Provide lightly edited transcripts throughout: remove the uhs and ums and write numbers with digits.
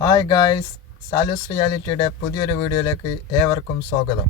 Hi guys, സാലൂസ് റിയാലിറ്റിയുടെ പുതിയൊരു വീഡിയോയിലേക്ക് ഏവർക്കും സ്വാഗതം.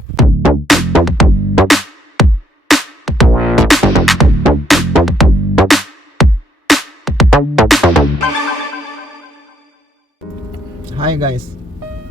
ഹായ് ഗായ്സ്,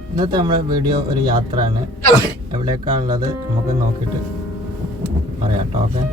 ഇന്നത്തെ നമ്മുടെ വീഡിയോ ഒരു യാത്രയാണ്. എവിടേക്കാണുള്ളത് നമുക്ക് നോക്കിയിട്ട് പറയാം കേട്ടോ. ഓക്കെ,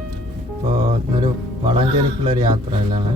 ഇപ്പോൾ ഇന്നൊരു വളാഞ്ചേരിക്കുള്ളൊരു യാത്രയിലാണ്.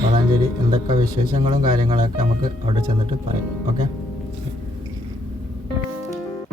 വളാഞ്ചേരി എന്തൊക്കെ വിശേഷങ്ങളും കാര്യങ്ങളൊക്കെ നമുക്ക് അവിടെ ചെന്നിട്ട് പറയാം. ഓക്കെ,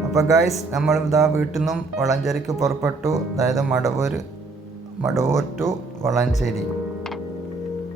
അപ്പോൾ ഗായ്സ്, നമ്മൾ ഇതാ വീട്ടിൽ നിന്നും വളാഞ്ചേരിക്ക് പുറപ്പെട്ടു. അതായത് മടവൂർ ടു വളാഞ്ചേരി.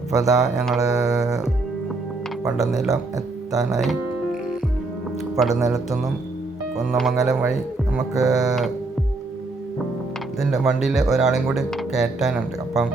അപ്പോൾ അതാ ഞങ്ങൾ പടനിലം എത്താനായി. പടനിലത്തുനിന്നും കുന്നമംഗലം വഴി നമുക്ക് ഇതിൻ്റെ വണ്ടിയിൽ ഒരാളെയും കൂടി കയറ്റാനുണ്ട്. അപ്പം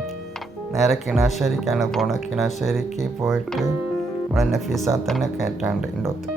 നേരെ കിണാശ്ശേരിക്കാണ് പോകുന്നത്. കിണാശ്ശേരിക്ക് പോയിട്ട് നമ്മളെ നഫീസാത്തന്നെ കയറ്റാണ്ട് ഇണ്ടോത്ത്.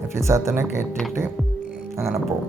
നഫീസാത്തന്നെ കയറ്റിയിട്ട് അങ്ങനെ പോകും.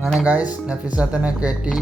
അങ്ങനെ ഗായ്സ്, നഫീസാത്തന്നെ കയറ്റി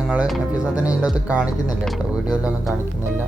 ഞങ്ങൾ നഫീസാത്തന്നെ ഇതിൻ്റെ കാണിക്കുന്നില്ല കേട്ടോ, വീഡിയോയിലൊന്നും കാണിക്കുന്നില്ല.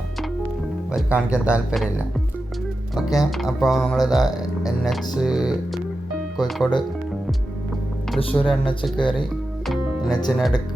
അവർ കാണിക്കാൻ താല്പര്യമില്ല. ഓക്കെ, അപ്പോൾ നമ്മളിതാ NH കോഴിക്കോട് തൃശ്ശൂർ NH കയറി. NH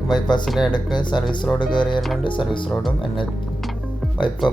ബൈപ്പാസിൻ്റെ ഇടയ്ക്ക് സർവീസ് റോഡ് കയറി വരുന്നുണ്ട്. സർവീസ് റോഡും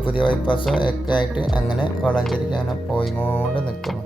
പുതിയ ബൈപ്പാസും ഒക്കെ ആയിട്ട് അങ്ങനെ വളാഞ്ചേരിക്ക് അങ്ങനെ പോയിക്കൊണ്ട് നിൽക്കുന്നു.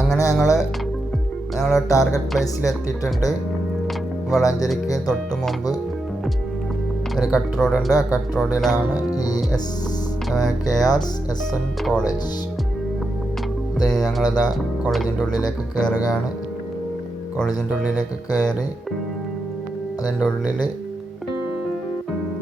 അങ്ങനെ ഞങ്ങൾ ടാർഗറ്റ് പ്ലേസിൽ എത്തിയിട്ടുണ്ട്. വളാഞ്ചേരിക്ക് തൊട്ട് മുമ്പ് ഒരു കട്ട് റോഡുണ്ട്. ആ കട്ട് റോഡിലാണ് ഈ KRSN കോളേജ്. ഇത് ഞങ്ങളിതാ കോളേജിൻ്റെ ഉള്ളിലേക്ക് കയറുകയാണ്. കോളേജിൻ്റെ ഉള്ളിലേക്ക് കയറി അതിൻ്റെ ഉള്ളിൽ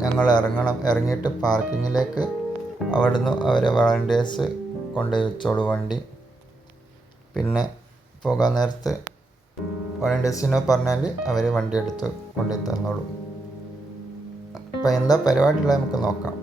ഞങ്ങൾ ഇറങ്ങിയിട്ട് പാർക്കിങ്ങിലേക്ക് അവിടുന്ന് അവരെ വളണ്ടിയേഴ്സ് കൊണ്ടുപോയി വെച്ചോളൂ വണ്ടി. പിന്നെ പോകാൻ നേരത്ത് വളണ്ടിയേഴ്സിനോ പറഞ്ഞാൽ അവർ വണ്ടി എടുത്ത് കൊണ്ടുപോയി തന്നോളൂ. അപ്പം എന്താ പരിപാടിയുള്ളത് നമുക്ക് നോക്കാം.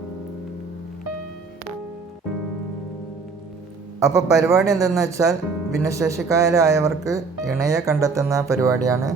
അപ്പോൾ പരിപാടി എന്തെന്ന് വെച്ചാൽ ഭിന്നശേഷിക്കാരായവർക്ക് ഇണയെ കണ്ടെത്തുന്ന പരിപാടിയാണ്.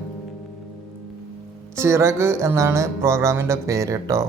ചിറക് എന്നാണ് പ്രോഗ്രാമിൻ്റെ പേര് കേട്ടോ.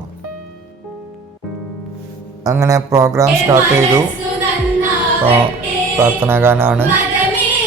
അങ്ങനെ പ്രോഗ്രാം സ്റ്റാർട്ട് ചെയ്തു. അപ്പോൾ പ്രാർത്ഥനാഗാനാണ്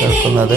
കേൾക്കുന്നത്.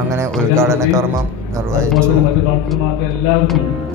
അങ്ങനെ ഉദ്ഘാടന കർമ്മം നിർവഹിച്ചു.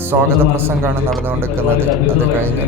സ്വാഗത പ്രസംഗമാണ് നടന്നുകൊണ്ടിരിക്കുന്നത്. അത് കഴിഞ്ഞ്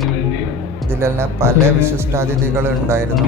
ഇതിലെല്ലാം പല വിശിഷ്ടാതിഥികൾ ഉണ്ടായിരുന്നു.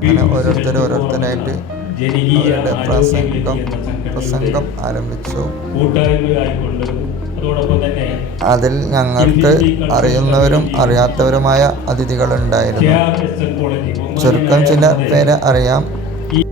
അങ്ങനെ ഓരോരുത്തരായിട്ട് അവരുടെ പ്രസംഗം ആരംഭിച്ചു. അതിൽ ഞങ്ങൾക്ക് അറിയുന്നവരും അറിയാത്തവരുമായ അതിഥികളുണ്ടായിരുന്നു. ചുരുക്കം ചില പേരെ അറിയാം.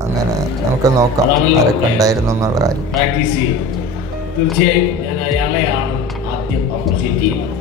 അങ്ങനെ നമുക്ക് നോക്കാം ആരൊക്കെ ഉണ്ടായിരുന്നു എന്നുള്ള കാര്യം. തീർച്ചയായും ഞാൻ അയാളെയാണ് ആദ്യം അപ്രിഷ്യേറ്റ് ചെയ്യുന്നത്.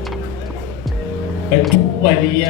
ഏറ്റവും വലിയ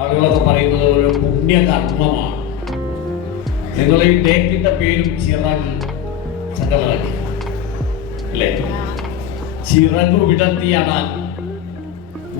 ആളുകളൊക്കെ പറയുന്നത് ഒരു പുണ്യകർമ്മമാണ്. നിങ്ങൾ ഈ ഡേക്കിന്റെ പേരും ചിറക് സംഘടനയാക്കി അല്ലേ? ചിറക് വിടർത്തിയാടാൻ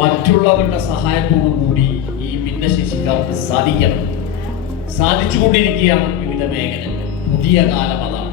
മറ്റുള്ളവരുടെ സഹായത്തോടു കൂടി ഈ ഭിന്നശേഷിക്കാർക്ക് സാധിച്ചുകൊണ്ടിരിക്കുകയാണ് വിവിധ മേഖലകൾ. പുതിയ കാലം അതാണ്.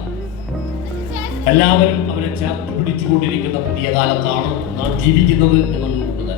എല്ലാവരും അവരെ ചേർത്ത് പിടിച്ചുകൊണ്ടിരിക്കുന്ന പുതിയ കാലത്താണ് നാം ജീവിക്കുന്നത് എന്നുള്ളത്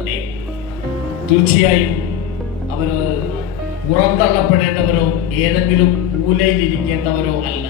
തീർച്ചയായും അവർ പുറന്തള്ളപ്പെടേണ്ടവരോ ഏതെങ്കിലും മൂലയിലിരിക്കേണ്ടവരോ അല്ല.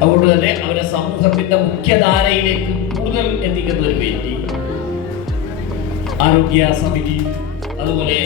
അതുകൊണ്ട് തന്നെ അവരെ സമൂഹത്തിന്റെ മുഖ്യധാരയിലേക്ക് കൂടുതൽ എത്തിക്കുന്നതിന് വേണ്ടി ആരോഗ്യ സമിതി അതുപോലെ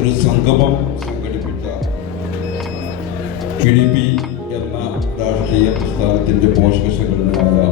ഒരു സംഗമം സംഘടിപ്പിച്ച PDP എന്ന രാഷ്ട്രീയ പ്രസ്ഥാനത്തിന്റെ പോഷക സംഘടനയായ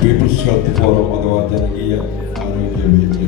പീപ്പിൾസ് ഹെൽത്ത് ഫോറം അഥവാ ജനകീയ ആരോഗ്യ വേദി,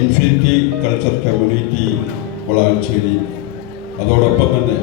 ഇൻഫിനിറ്റി കൾച്ചർ കമ്മ്യൂണിറ്റി വളാഞ്ചേരി, അതോടൊപ്പം തന്നെ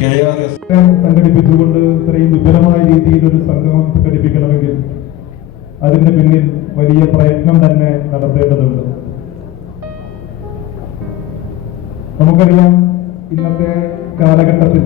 KRS സംഘടിപ്പിച്ചുകൊണ്ട് ഇത്രയും വിപുലമായ രീതിയിൽ ഒരു സംഗമം സംഘടിപ്പിക്കണമെങ്കിൽ അതിന് പിന്നിൽ വലിയ പ്രയത്നം തന്നെ നടത്തേണ്ടതുണ്ട്. നമുക്കറിയാം, ഇന്നത്തെ കാലഘട്ടത്തിൽ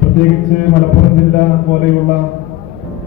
പ്രത്യേകിച്ച് മലപ്പുറം ജില്ല പോലെയുള്ള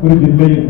ഒരു ജില്ലയിൽ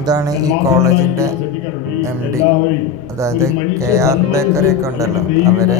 ഇതാണ് ഈ കോളേജിന്റെ MD, അതായത് KR ബേക്കറി ഒക്കെ ഉണ്ടല്ലോ, അവരെ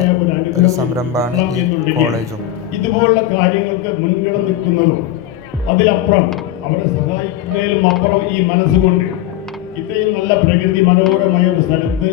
ഒരു സംരംഭമാണ് ഈ കോളേജും. ഇതുപോലുള്ള കാര്യങ്ങൾക്ക് മുൻഗണന നിൽക്കുന്നതും അതിലപ്പുറം അവരെ സഹായിക്കുന്നതിലും അപ്പുറം ഈ മനസ്സുകൊണ്ട് ഇത്രയും നല്ല പ്രകൃതി മനോഹരമായ ഒരു സ്ഥലത്ത്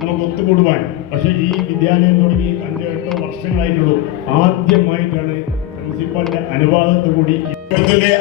നമുക്ക് ഒത്തുകൂടുവാൻ. പക്ഷേ ഈ വിദ്യാലയം തുടങ്ങി 5-8 വർഷങ്ങളായിട്ടുള്ളൂ. ആദ്യമായിട്ടാണ് പ്രിൻസിപ്പാളിന്റെ അനുവാദത്തോടുകൂടി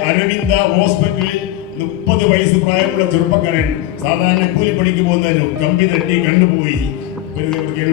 അരവിന്ദ ഹോസ്പിറ്റലിൽ 30 വയസ്സ് പ്രായമുള്ള ചെറുപ്പക്കാരൻ സാധാരണ കൂലിപ്പണിക്ക് പോകുന്നതിനും കമ്പി തട്ടി കണ്ടുപോയി.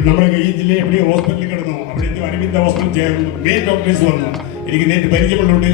നമ്മുടെ ഈ ജില്ലയിൽ എവിടെ ഹോസ്പിറ്റലിൽ കിടന്നു, അവിടുത്തെ അരവിന്ദ ഹോസ്പിറ്റൽ മെയിൻ ഡോക്ടേഴ്സ് വന്നു. എനിക്ക് നേരിട്ട് പരിചയമുള്ളതുകൊണ്ട്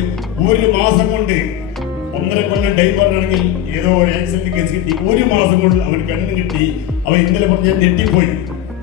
1 മാസം കൊണ്ട് 1.5 കൊല്ലം ഡൈവറാണെങ്കിൽ ഏതോ ഒരു ആക്സിഡന്റ് കേസ് കിട്ടി. 1 മാസം കൊണ്ട് അവൻ കണ്ണു കിട്ടി. അവൻ ഇന്നലെ പറഞ്ഞ ഞെട്ടിപ്പോയി.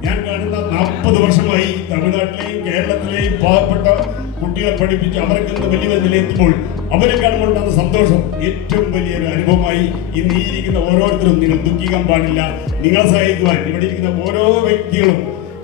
ഞാൻ കാണുന്ന 40 വർഷമായി തമിഴ്നാട്ടിലെയും കേരളത്തിലെയും പാവപ്പെട്ട കുട്ടികളെ പഠിപ്പിച്ച് അവർക്ക് വലിയ നിലയെത്തുമ്പോൾ അവരെ കാണുമ്പോൾ ഉണ്ടാകുന്ന സന്തോഷം ഏറ്റവും വലിയൊരു അനുഭവമായി. ഇന്ന് ഈ ഇരിക്കുന്ന ഓരോരുത്തരും നിങ്ങൾ ദുഃഖിക്കാൻ പാടില്ല. നിങ്ങളെ സഹായിക്കുവാൻ ഇവിടെ ഇരിക്കുന്ന ഓരോ വ്യക്തികളും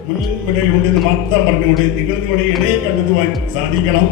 മുന്നിൽ മാത്രം പറഞ്ഞുകൊണ്ട് നിങ്ങൾ നിങ്ങളുടെ ഇടയിൽ കണ്ടെത്തുവാൻ സാധിക്കണം.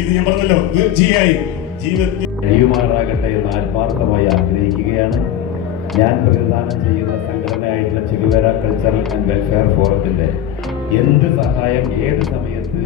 ഇത് ഞാൻ പറഞ്ഞല്ലോ, തീർച്ചയായും ജീവിതത്തിൽ കഴിയുമാറാകട്ടെ എന്ന് ആത്മാർത്ഥമായി ആഗ്രഹിക്കുകയാണ്. ഞാൻ പ്രതിദാനം ചെയ്യുന്ന സംഘടനയായിട്ടുള്ള ചെഗുവേര കൾച്ചറൽ ആൻഡ് വെൽഫെയർ ഫോറത്തിൻ്റെ എന്ത് സഹായം ഏത് സമയത്ത്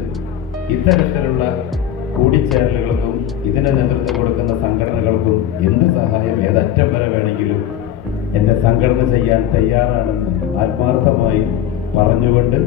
ഇത്തരത്തിലുള്ള കൂടിച്ചേരലുകൾക്കും ഇതിന് നേതൃത്വം കൊടുക്കുന്ന സംഘടനകൾക്കും എന്ത് സഹായം ഏതറ്റം വരെ വേണമെങ്കിലും എൻ്റെ സംഘടന ചെയ്യാൻ തയ്യാറാണെന്ന് ആത്മാർത്ഥമായി പറഞ്ഞുകൊണ്ട്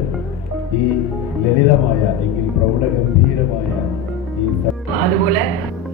ഈ ലളിതമായ എങ്കിൽ പ്രൗഢഗംഭീരമായ ഈ അതുപോലെ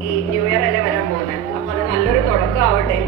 ഈ ന്യൂ ഇയർ അല്ലേ വരാൻ പോകുന്നത്, അപ്പൊ അത് നല്ലൊരു തുടക്കം ആവട്ടെ.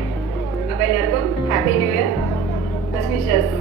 അപ്പൊ എല്ലാവർക്കും happy new year, best wishes.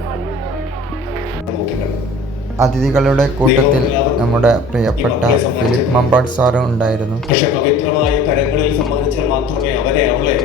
അതിഥികളുടെ കൂട്ടത്തിൽ നമ്മുടെ പ്രിയപ്പെട്ട ഫിലിപ്പ് മമ്പാട് സാറും ഉണ്ടായിരുന്നു. പക്ഷെ പവിത്രമായ കരങ്ങളിൽ സമ്മാനിച്ചാൽ മാത്രമേ അവളെ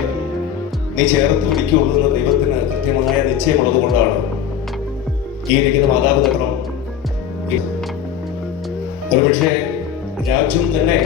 നീ ചേർത്ത് പിടിക്കുകയുള്ളൂ എന്ന് ദൈവത്തിന് കൃത്യമായ നിശ്ചയമുള്ളത് കൊണ്ടാണ് ഈ ഇരിക്കുന്ന മാതാപിതാക്കളും ഒരുപക്ഷെ രാജ്യം തന്നെ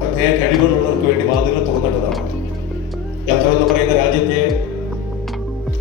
പ്രത്യേക കഴിവുള്ളവർക്ക് വേണ്ടി വാതിലുകൾ തുറന്നിട്ടതാണ്. ഖത്തർ എന്ന് പറയുന്ന രാജ്യത്തെ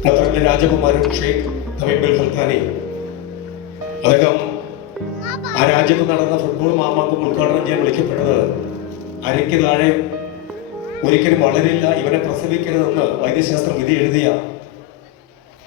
ഖത്തറിലെ രാജകുമാരൻ ഷെയ്ഖ് തമീം ബിൻ ഖൽത്താനി, അദ്ദേഹം ആ രാജ്യത്ത് നടന്ന ഫുട്ബോൾ മാമാങ്കം ഉദ്ഘാടനം ചെയ്യാൻ വിളിക്കപ്പെട്ടത് അരയ്ക്ക് താഴെ ഒരിക്കലും വളരില്ല, ഇവനെ പ്രസവിക്കരുതെന്ന് വൈദ്യശാസ്ത്രം വിധി എഴുതിയ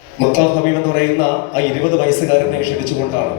മുത്താഫ് തമീം എന്ന് പറയുന്ന ആ 20 വയസ്സുകാരനെ ക്ഷണിച്ചുകൊണ്ടാണ്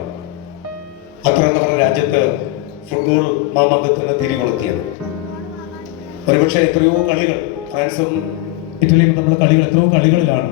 ഖത്തർ എന്ന് പറഞ്ഞ രാജ്യത്ത് ഫുട്ബോൾ മാമാങ്കത്തിന് തിരികൊളുത്തിയത്. ഒരുപക്ഷെ എത്രയോ കളികൾ, ഫ്രാൻസും ഇറ്റലിയും തമ്മിലുള്ള കളികൾ എത്രയോ കളികളിലാണ്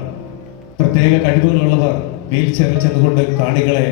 പ്രത്യേക കഴിവുകളുള്ളവർ വീൽ ചെയറിൽ ചെന്നുകൊണ്ട് കാണികളെ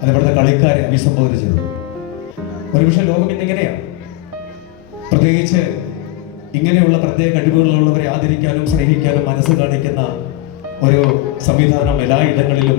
അതേപോലത്തെ കളിക്കാരെ അഭിസംബോധന ചെയ്തു. ഒരുപക്ഷെ ലോകം ഇന്നിങ്ങനെയാണ്. പ്രത്യേകിച്ച് ഇങ്ങനെയുള്ള പ്രത്യേക കഴിവുകളുള്ളവരെ ആദരിക്കാനും സ്നേഹിക്കാനും മനസ്സ് കാണിക്കുന്ന ഒരു സംവിധാനം എല്ലായിടങ്ങളിലും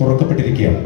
തുറക്കപ്പെട്ടിരിക്കുകയാണ്.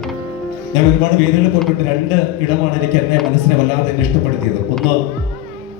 ഞാൻ ഒരുപാട് വേദികളിൽ പോയിട്ടുണ്ട്. 2 ഇടമാണ് എനിക്ക് എന്നെ മനസ്സിനെ വല്ലാതെ എന്നെ ഇഷ്ടപ്പെടുത്തിയത്. ഒന്ന്,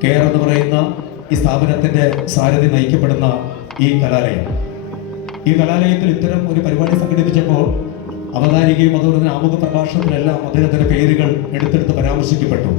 കെയർ എന്ന് പറയുന്ന ഈ സ്ഥാപനത്തിന്റെ സാരഥി നയിക്കപ്പെടുന്ന ഈ കലാലയം. ഈ കലാലയത്തിൽ ഇത്തരം ഒരു പരിപാടി സംഘടിപ്പിച്ചപ്പോൾ അവതാരികയും അതുപോലെ തന്നെ ആമുഖ പ്രഭാഷണത്തിലെല്ലാം അദ്ദേഹത്തിന്റെ പേരുകൾ എടുത്തെടുത്ത് പരാമർശിക്കപ്പെട്ടു.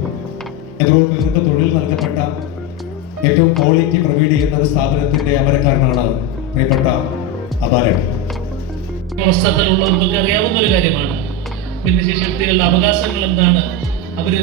എത്രയോ പേർക്ക് തൊഴിൽ നൽകപ്പെട്ട ഏറ്റവും ക്വാളിറ്റി പ്രൊവൈഡ് ചെയ്യുന്ന ഒരു സ്ഥാപനത്തിന്റെ അമരക്കാരനാണ് പ്രിയപ്പെട്ട അബാലൻ. അവസ്ഥത്തിലുള്ളവർക്കൊക്കെ അറിയാവുന്ന ഒരു കാര്യമാണ് ഭിന്നശേഷി വ്യക്തികളുടെ അവകാശങ്ങൾ എന്താണ്. അവര്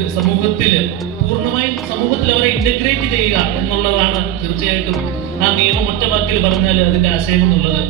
പൂർണ്ണമായും സമൂഹത്തിൽ അവരെ ഇന്റഗ്രേറ്റ് ചെയ്യുക എന്നുള്ളതാണ് തീർച്ചയായിട്ടും ആ നിയമം ഒറ്റ വാക്കിൽ പറഞ്ഞാൽ അതിന്റെ ആശയം എന്നുള്ളത്.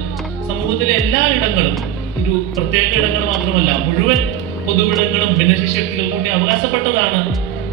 സമൂഹത്തിലെ എല്ലാ ഇടങ്ങളും, ഒരു പ്രത്യേക ഇടങ്ങൾ മാത്രമല്ല, മുഴുവൻ പൊതുവിടങ്ങളും ഭിന്നശേഷി വ്യക്തികൾക്ക് വേണ്ടി അവകാശപ്പെട്ടതാണ്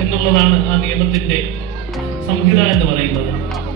എന്നുള്ളതാണ് ആ നിയമത്തിന്റെ സംഹിത എന്ന് പറയുന്നത്.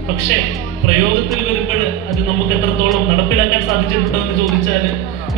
പക്ഷേ പ്രയോഗത്തിൽ വരുമ്പോൾ അത് നമുക്ക് എത്രത്തോളം നടപ്പിലാക്കാൻ സാധിച്ചിട്ടുണ്ടോ എന്ന് ചോദിച്ചാൽ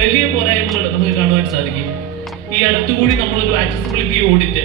വലിയ പോരായ്മകൾ നമുക്ക് കാണുവാൻ സാധിക്കും. ഈ അടുത്തുകൂടി നമ്മളൊരു ആക്സസിബിലിറ്റി ഓഡിറ്റ്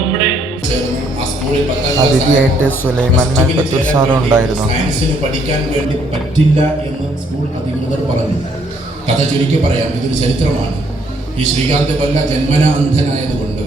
നമ്മുടെ അതിഥിയായിട്ട് സുലൈമാൻ മൽപ്പത്തൂർ സാറും ഉണ്ടായിരുന്നു. സയൻസിന് പഠിക്കാൻ വേണ്ടി പറ്റില്ല എന്ന് സ്കൂൾ അധികൃതർ പറഞ്ഞു. കഥ ചുരുക്കി പറയാം, ഇതൊരു ചരിത്രമാണ്. ഈ ശ്രീകാന്ത് കൊല്ല ജന്മന അന്ധനായതുകൊണ്ട്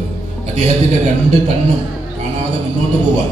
അദ്ദേഹത്തിൻ്റെ 2 കണ്ണും കാണാതെ മുന്നോട്ട് പോവാൻ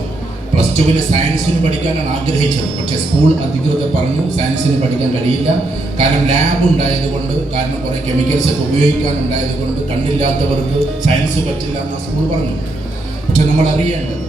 +2 സയൻസിന് പഠിക്കാനാണ് ആഗ്രഹിച്ചത്. പക്ഷേ സ്കൂൾ അധികൃതർ പറഞ്ഞു സയൻസിന് പഠിക്കാൻ കഴിയില്ല, കാരണം ലാബ് ഉണ്ടായതുകൊണ്ട്, കാരണം കുറേ കെമിക്കൽസ് ഒക്കെ ഉപയോഗിക്കാനുണ്ടായതുകൊണ്ട് കണ്ണില്ലാത്തവർക്ക് സയൻസ് പറ്റില്ല എന്ന് സ്കൂൾ പറഞ്ഞു. പക്ഷെ നമ്മൾ അറിയേണ്ടത്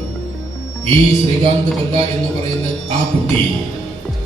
ഈ ശ്രീകാന്ത് കൊല്ല എന്ന് പറയുന്ന ആ കുട്ടി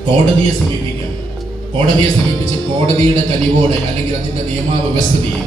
കോടതിയെ സമീപിക്കാം. കോടതിയെ സമീപിച്ച് കോടതിയുടെ കനിവോടെ അല്ലെങ്കിൽ അതിൻ്റെ നിയമവ്യവസ്ഥയിൽ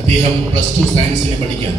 അദ്ദേഹം +2 സയൻസിന് പഠിക്കാം.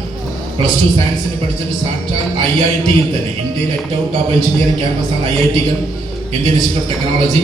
+2 സയൻസിന് പഠിച്ചിട്ട് സാക്ഷാൽ IIT-യിൽ തന്നെ, ഇന്ത്യയിലെ ഏറ്റവും ടോപ്പ് എഞ്ചിനീയറിംഗ് ക്യാമ്പസാണ് IIT-കൾ, ഇന്ത്യൻ ഇൻസ്റ്റിറ്റ്യൂട്ട് ഓഫ് ടെക്നോളജി.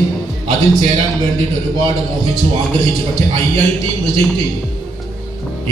അതിൽ ചേരാൻ വേണ്ടിയിട്ട് ഒരുപാട് മോഹിച്ചു, ആഗ്രഹിച്ചു. പക്ഷേ IIT-യും റിജക്റ്റ് ചെയ്തു.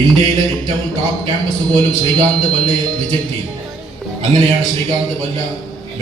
ഇന്ത്യയിലെ ഏറ്റവും ടോപ്പ് ക്യാമ്പസ് പോലും ശ്രീകാന്ത് ബല്ലയെ റിജക്റ്റ് ചെയ്തു. അങ്ങനെയാണ് ശ്രീകാന്ത് ബല്ല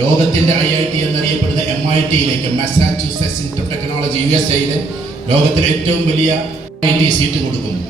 ലോകത്തിൻ്റെ IIT എന്നറിയപ്പെടുന്ന MIT-യിലേക്ക്, മസാച്യൂസെറ്റ്സ് ഇൻസ്റ്റിറ്റ്യൂട്ട് ഓഫ് ടെക്നോളജി, USA-യിലെ ലോകത്തിലെ ഏറ്റവും വലിയ IIT സീറ്റ് കൊടുക്കുന്നു.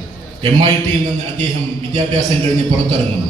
MIT-യിൽ നിന്ന് അദ്ദേഹം വിദ്യാഭ്യാസം കഴിഞ്ഞ് പുറത്തിറങ്ങുന്നു.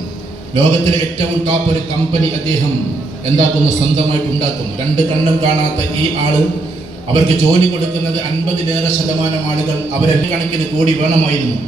ലോകത്തിലെ ഏറ്റവും ടോപ്പ് ഒരു കമ്പനി അദ്ദേഹം എന്താക്കുന്നു, സ്വന്തമായിട്ട് ഉണ്ടാക്കുന്നു. 2 കണ്ണും കാണാത്ത ഈ ആള്, അവർക്ക് ജോലി കൊടുക്കുന്നത് 50% ആളുകൾ. കണക്കിന് കോടി വേണമായിരുന്നു.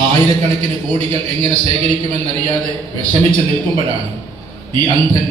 ആ 1000കണക്കിന് കോടികൾ എങ്ങനെ ശേഖരിക്കുമെന്നറിയാതെ വിഷമിച്ച് നിൽക്കുമ്പോഴാണ് ഈ അന്ധൻ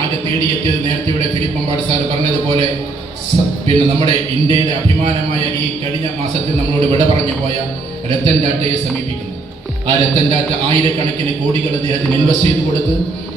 ആകെ തേടിയെത്തിയത്. നേരത്തെ ഇവിടെ ഫിലിപ്പ് മമ്പാട് സാർ പറഞ്ഞതുപോലെ പിന്നെ നമ്മുടെ ഇന്ത്യയുടെ അഭിമാനമായ ഈ കഴിഞ്ഞ മാസത്തിൽ നമ്മളോട് വിട പറഞ്ഞു പോയ രത്തൻ ടാറ്റയെ സമീപിക്കുന്നു. ആ രത്തൻ ടാറ്റ 1000കണക്കിന് കോടികൾ അദ്ദേഹത്തിന് ഇൻവെസ്റ്റ് ചെയ്ത് കൊടുത്ത്,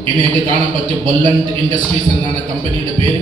ഇനിയൊക്കെ കാണാൻ പറ്റും ബൊല്ലണ്ട് ഇൻഡസ്ട്രീസ് എന്നാണ് കമ്പനിയുടെ പേര്.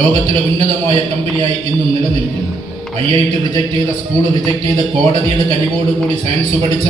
ലോകത്തിലെ ഉന്നതമായ കമ്പനിയായി ഇന്നും നിലനിൽക്കുന്നു. IIT റിജക്റ്റ് ചെയ്ത, സ്കൂൾ റിജക്റ്റ് ചെയ്ത, കോടതിയുടെ കനിവോടുകൂടി സയൻസ് പഠിച്ച,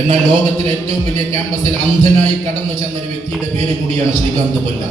എന്നാൽ ലോകത്തിലെ ഏറ്റവും വലിയ ക്യാമ്പസിൽ അന്ധനായി കടന്നു ചെന്നൊരു വ്യക്തിയുടെ പേര് കൂടിയാണ് ശ്രീകാന്ത് കൊല്ല.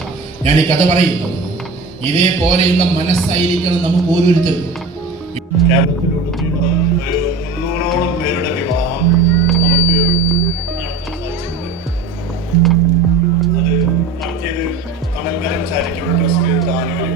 ഞാൻ ഈ കഥ പറയുന്നത് ഇതേപോലെയുള്ള മനസ്സായിരിക്കണം നമുക്ക് ഓരോരുത്തർക്കും. കേരളത്തിലൊടുക്കിയുള്ള ഒരു 300ഓളം പേരുടെ വിവാഹം നമുക്ക് നടത്താൻ സാധിച്ചിട്ടുണ്ട്. അത് നടത്തിയത് തണൽമരം ചാരിറ്റബിൾ ട്രസ്റ്റ് താനൂര്.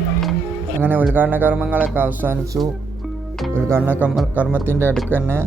അങ്ങനെ ഉദ്ഘാടന കർമ്മങ്ങളൊക്കെ അവസാനിച്ചു. ഉദ്ഘാടന കർമ്മത്തിൻ്റെ അടുക്ക് തന്നെ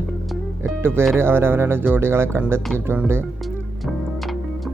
8 പേര് അവരവരുടെ ജോഡികളെ കണ്ടെത്തിയിട്ടുണ്ട്.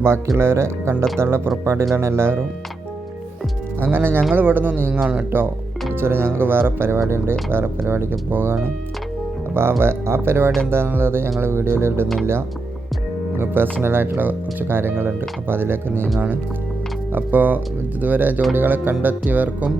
ബാക്കിയുള്ളവരെ കണ്ടെത്താനുള്ള പുറപ്പാടിലാണ് എല്ലാവരും. അങ്ങനെ ഞങ്ങൾ ഇവിടെ നിന്ന് നീങ്ങാണ് കേട്ടോ. വെച്ചാൽ ഞങ്ങൾക്ക് വേറെ പരിപാടിയുണ്ട്, വേറെ പരിപാടിക്ക് പോവുകയാണ്. അപ്പോൾ ആ പരിപാടി എന്താണെന്നുള്ളത് ഞങ്ങൾ വീഡിയോയിൽ ഇടുന്നില്ല. പേഴ്സണലായിട്ടുള്ള കുറച്ച് കാര്യങ്ങളുണ്ട്, അപ്പോൾ അതിലേക്ക് നീങ്ങാണ്. അപ്പോൾ ഇതുവരെ ജോഡികളെ കണ്ടെത്തിയവർക്കും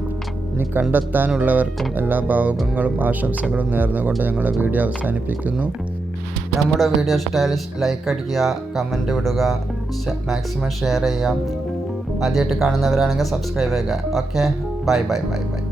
ഇനി കണ്ടെത്താനുള്ളവർക്കും എല്ലാ ഭാവുകങ്ങളും ആശംസകളും നേർന്നുകൊണ്ട് ഞങ്ങളുടെ വീഡിയോ അവസാനിപ്പിക്കുന്നു. നമ്മുടെ വീഡിയോ സ്റ്റൈലിഷ് ലൈക്ക് അടിക്കുക, കമൻറ്റ് വിടുക, മാക്സിമം ഷെയർ ചെയ്യുക. ആദ്യമായിട്ട് കാണുന്നവരാണെങ്കിൽ സബ്സ്ക്രൈബ് ചെയ്യുക. Okay, bye bye bye bye.